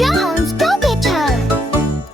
Jones, go get her!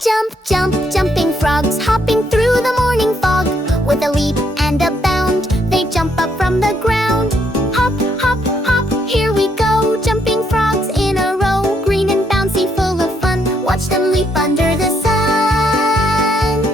Jump, jump, jumping frogs, hopping through the morning fog. With a leap and a bound, they jump up from the ground. Hop, hop, hop, here we go, jumping frogs in a row. Green and bouncy, full of fun, watch them leap under the sun.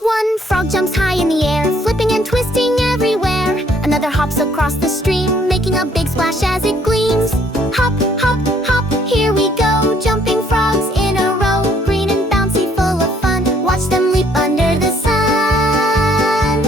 One frog jumps high in the air, flipping and twisting everywhere. Another hops across the stream, making a big splash as it gleams. Hop, hop, hop, here we go, jumping frogs in a row. Green and bouncy, full of fun, watch them leap under the sun.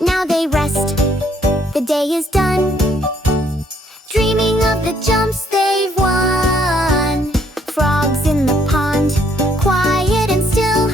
Now they rest, the day is done, dreaming of the jumps they've won. Frogs in the pond, quiet and still,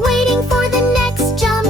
waiting for the next jump.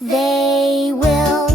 They will.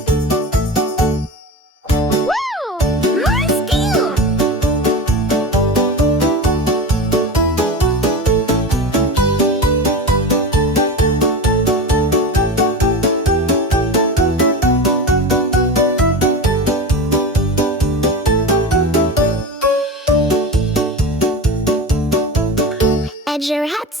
Edge your hats